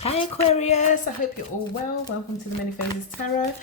Hi Aquarius, I hope you're all well. Welcome to the Many Phases Tarot.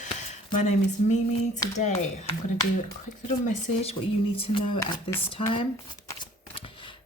My name is Mimi. Today I'm going to do a quick little message, what you need to know at this time.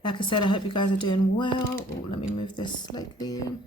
Like I said, I hope you guys are doing well. Oh, let me move this slightly.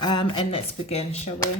And let's begin, shall we?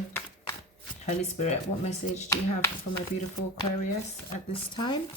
Holy Spirit, what message do you have for my beautiful Aquarius at this time?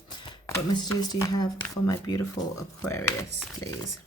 What messages do you have for my beautiful Aquarius, please?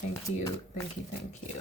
Thank you, thank you, thank you.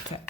Okay.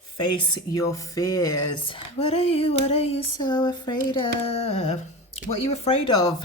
Face your fears. What are you so afraid of? What are you afraid of?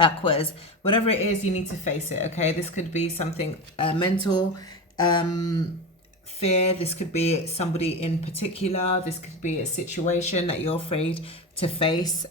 Aquas. Whatever it is, you need to face it, okay? This could be something mental, fear. This could be somebody in particular. This could be a situation that you're afraid to face.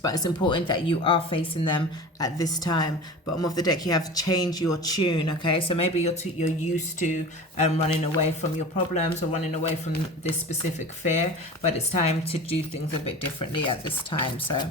But it's important that you are facing them at this time. Bottom of the deck, you have changed your tune, okay? So maybe you're used to running away from your problems or running away from this specific fear, but it's time to do things a bit differently at this time. So,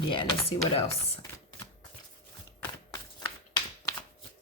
yeah, let's see what else.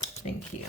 Thank you.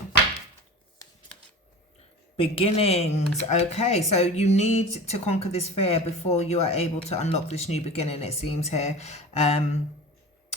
Beginnings. Okay, so you need to conquer this fear before you are able to unlock this new beginning, it seems here.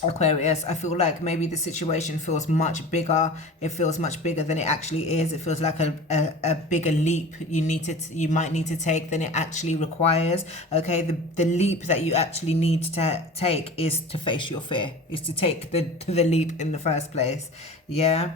Aquarius, I feel like maybe the situation feels much bigger. It feels much bigger than it actually is. It feels like a bigger leap you might need to take than it actually requires. Okay, the leap that you actually need to take is to face your fear, is to take the leap in the first place. Yeah.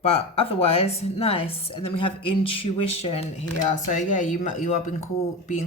But otherwise, nice. And then we have intuition here. So yeah, you are being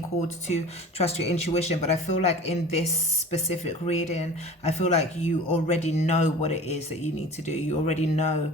called to trust your intuition. But I feel like in this specific reading, I feel like you already know what it is that you need to do. You already know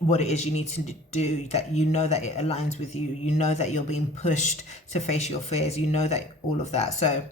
what it is you need to do, that you know that it aligns with you. You know that you're being pushed to face your fears. You know that all of that. So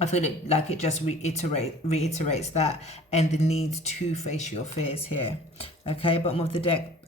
I feel like it just reiterates that and the need to face your fears here. Okay, bottom of the deck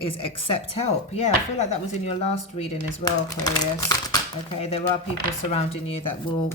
is accept help. Yeah, I feel like that was in your last reading as well, Aquarius. Okay, there are people surrounding you that will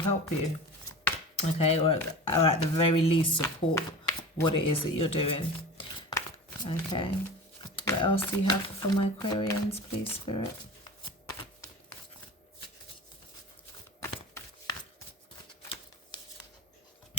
help you. Okay, or at the very least support what it is that you're doing. Okay, what else do you have for my Aquarians, please, Spirit?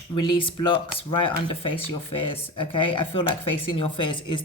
Release blocks right under face your fears. Okay, I feel like facing your fears is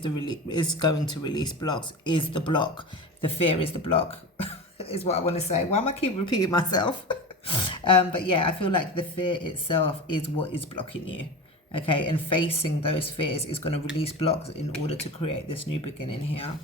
going to release blocks, is the block. The fear is the block is what I want to say. Why am I keep repeating myself? But yeah, I feel like the fear itself is what is blocking you. Okay, and facing those fears is going to release blocks in order to create this new beginning here.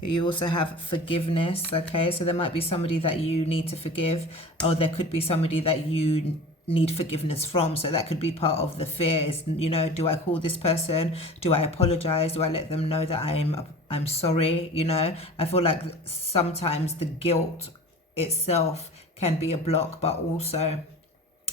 You also have forgiveness. Okay, so there might be somebody that you need to forgive, or there could be somebody that you need forgiveness from. So that could be part of the fear, is, you know, do I call this person? Do I apologize? Do I let them know that I'm sorry? You know, I feel like sometimes the guilt itself can be a block, but also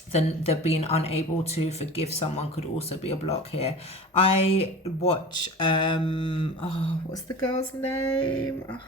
then the being unable to forgive someone could also be a block here. I watch what's the girl's name?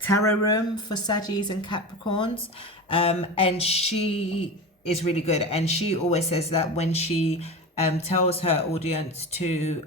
Tarot Room for Saggies and Capricorns, and she is really good, and she always says that when she tells her audience to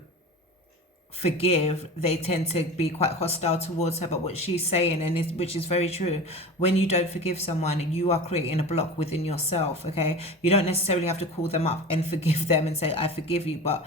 forgive, they tend to be quite hostile towards her. But what she's saying, which is very true, when you don't forgive someone, you are creating a block within yourself. Okay, you don't necessarily have to call them up and forgive them and say I forgive you, but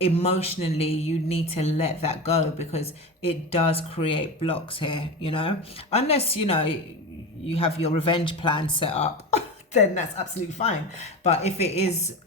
emotionally you need to let that go, because it does create blocks here, you know, unless, you know, you have your revenge plan set up then that's absolutely fine. But if it is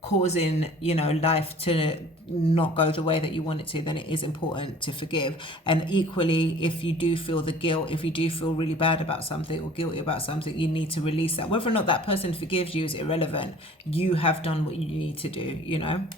causing, you know, life to not go the way that you want it to, then it is important to forgive. And equally, if you do feel the guilt, if you do feel really bad about something or guilty about something, you need to release that. Whether or not that person forgives you is irrelevant. You have done what you need to do, you know.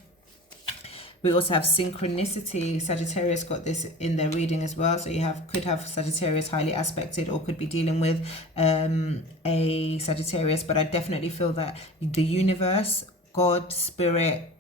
We also have synchronicity. Sagittarius got this in their reading as well. So you could have Sagittarius highly aspected, or could be dealing with a Sagittarius. But I definitely feel that the universe, God, spirit,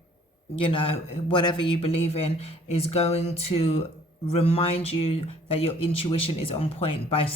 you know, whatever you believe in, is going to remind you that your intuition is on point by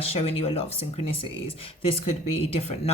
showing you a lot of synchronicities. This could be different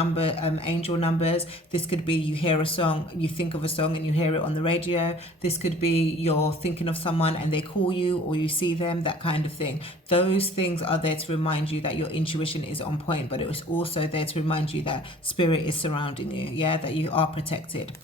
angel numbers. This could be you hear a song, you think of a song and you hear it on the radio. This could be you're thinking of someone and they call you, or you see them, that kind of thing. Those things are there to remind you that your intuition is on point, but it was also there to remind you that spirit is surrounding you, yeah, that you are protected.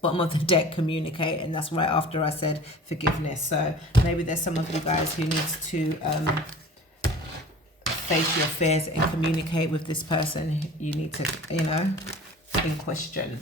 Bottom of the deck, communicate, and that's right after I said forgiveness. So maybe there's some of you guys who needs to face your fears and communicate with this person you need to, you know, in question.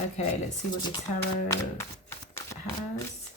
Okay, let's see what the tarot has.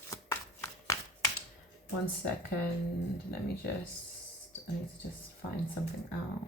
1 second, I need to just find something out.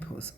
Pause.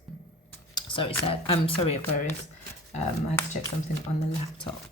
Sorry, sorry, Aquarius. I had to check something on the laptop.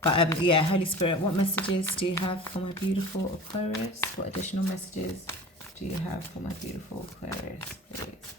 But yeah, Holy Spirit, what messages do you have for my beautiful Aquarius? What additional messages do you have for my beautiful Aquarius, please?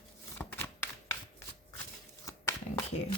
Thank you.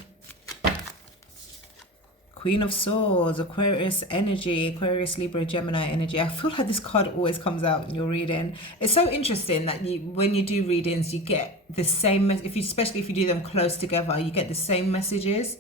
Queen of Swords, Aquarius energy, Aquarius, Libra, Gemini energy. I feel like this card always comes out in your reading. It's so interesting that when you do readings, you get the same, especially if you do them close together, you get the same messages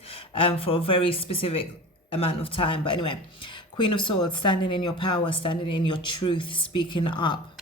for a very specific amount of time. But anyway, Queen of Swords, standing in your power, standing in your truth, speaking up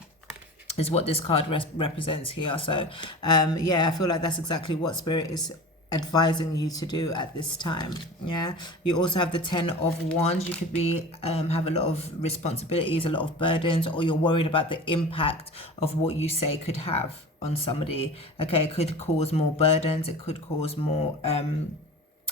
is what this card represents here. So yeah, I feel like that's exactly what Spirit is advising you to do at this time. Yeah, you also have the 10 of Wands. You could be have a lot of responsibilities, a lot of burdens, or you're worried about the impact of what you say could have on somebody. Okay, it could cause more burdens, it could cause more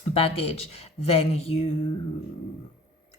baggage than you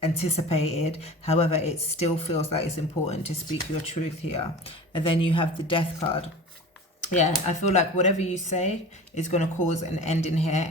anticipated. However, it still feels like it's important to speak your truth here. And then you have the Death card. Yeah, I feel like whatever you say is going to cause an ending here,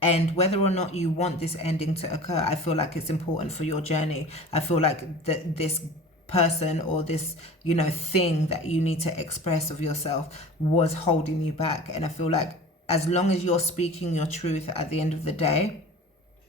and whether or not you want this ending to occur, I feel like it's important for your journey. I feel like this person or this, you know, thing that you need to express of yourself was holding you back. And I feel like as long as you're speaking your truth at the end of the day,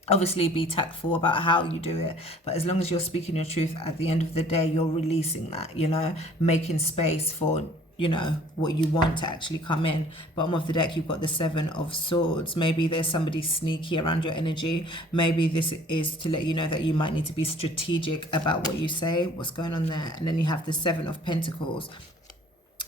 obviously be tactful about how you do it, but as long as you're speaking your truth at the end of the day, you're releasing that, you know, making space for, you know, what you want to actually come in. Bottom of the deck, you've got the 7 of Swords. Maybe there's somebody sneaky around your energy. Maybe this is to let you know that you might need to be strategic about what you say, what's going on there. And then you have the 7 of Pentacles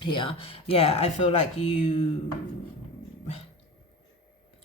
here. Yeah, I feel like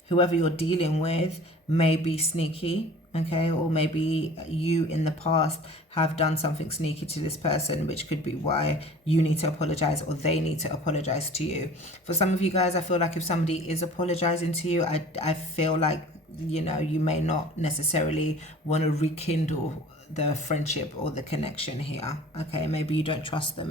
whoever you're dealing with may be sneaky, okay, or maybe you in the past have done something sneaky to this person, which could be why you need to apologize or they need to apologize to you. For some of you guys, I feel like if somebody is apologizing to you, I feel like, you know, you may not necessarily want to rekindle the friendship or the connection here. Okay, maybe you don't trust them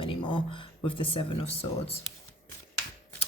anymore with the 7 of Swords.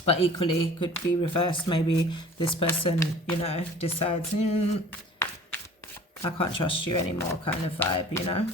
But equally, could be reversed. Maybe this person, you know, decides, I can't trust you anymore, kind of vibe, you know.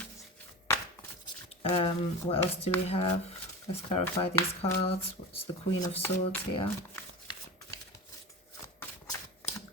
What else do we have? Let's clarify these cards. What's the Queen of Swords here?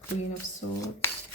Queen of Swords.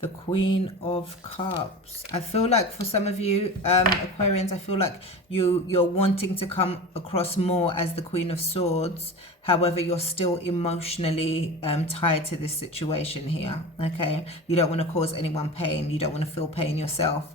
The Queen of Cups. I feel like for some of you Aquarians, I feel like you're wanting to come across more as the Queen of Swords. However, you're still emotionally tied to this situation here. Okay, you don't want to cause anyone pain. You don't want to feel pain yourself.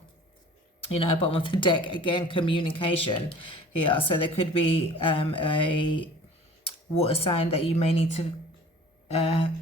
You know, bottom of the deck again, communication here. So there could be a water sign that you may need to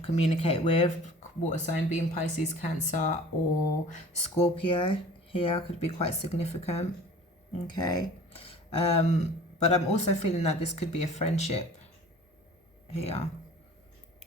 communicate with. Water sign being Pisces, Cancer, or Scorpio here could be quite significant. Okay, but I'm also feeling that this could be a friendship here.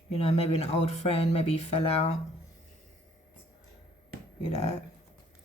You know, maybe an old friend, maybe you fell out. You know,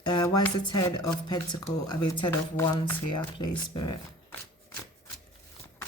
why is the 10 of Pentacles? I mean 10 of Wands here, please, Spirit.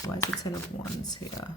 Why is the 10 of Wands here?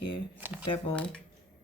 The Devil.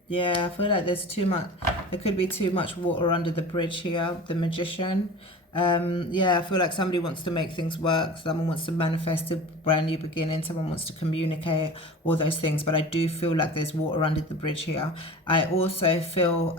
Yeah, I feel like there's too much. There could be too much water under the bridge here. The Magician. Yeah, I feel like somebody wants to make things work. Someone wants to manifest a brand new beginning. Someone wants to communicate, all those things. But I do feel like there's water under the bridge here. I also feel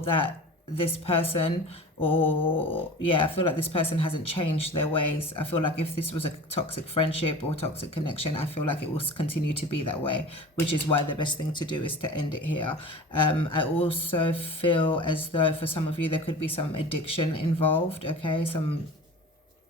that this person, or yeah, I feel like this person hasn't changed their ways. I feel like if this was a toxic friendship or toxic connection, I feel like it will continue to be that way, which is why the best thing to do is to end it here. I also feel as though for some of you there could be some addiction involved, okay, some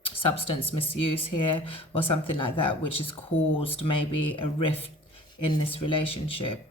substance misuse here or something like that, which has caused maybe a rift in this relationship.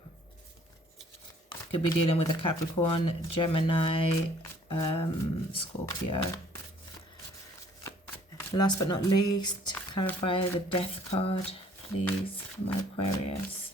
Could be dealing with a Capricorn, Gemini, Scorpio. Last but not least, clarify the Death card, please, for my Aquarius.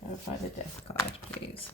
Clarify the Death card, please.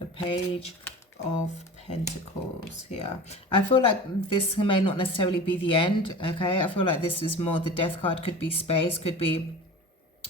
The Page of Pentacles here. I feel like this may not necessarily be the end, okay? I feel like this is more, the Death card could be space, could be,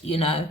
you know,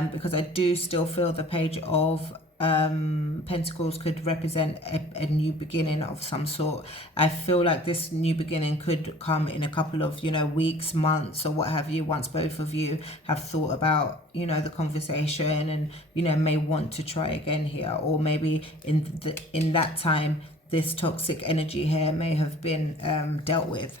because I do still feel the Page of Pentacles could represent a new beginning of some sort. I feel like this new beginning could come in a couple of, you know, weeks, months, or what have you, once both of you have thought about, you know, the conversation and, you know, may want to try again here. Or maybe in that time, this toxic energy here may have been dealt with.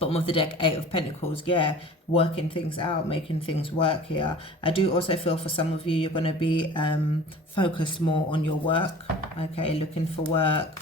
Bottom of the deck, Eight of Pentacles, yeah, working things out, making things work here. I do also feel for some of you, you're going to be focused more on your work, okay, looking for work,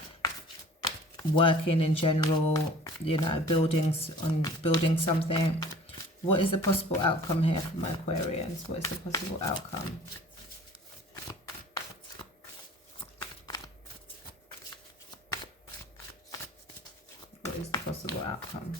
working in general, you know, building something. What is the possible outcome here for my Aquarians? What is the possible outcome? What is the possible outcome?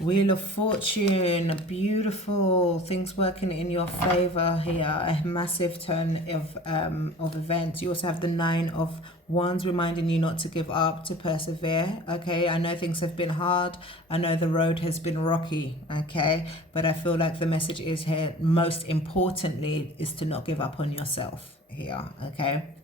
Wheel of Fortune, beautiful things working in your favor here. A massive turn of events. You also have the Nine of Wands, reminding you not to give up, to persevere. Okay, I know things have been hard. I know the road has been rocky. Okay, but I feel like the message is here, most importantly, is to not give up on yourself here. Okay,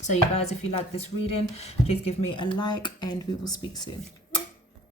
so you guys, if you like this reading, please give me a like, and we will speak soon.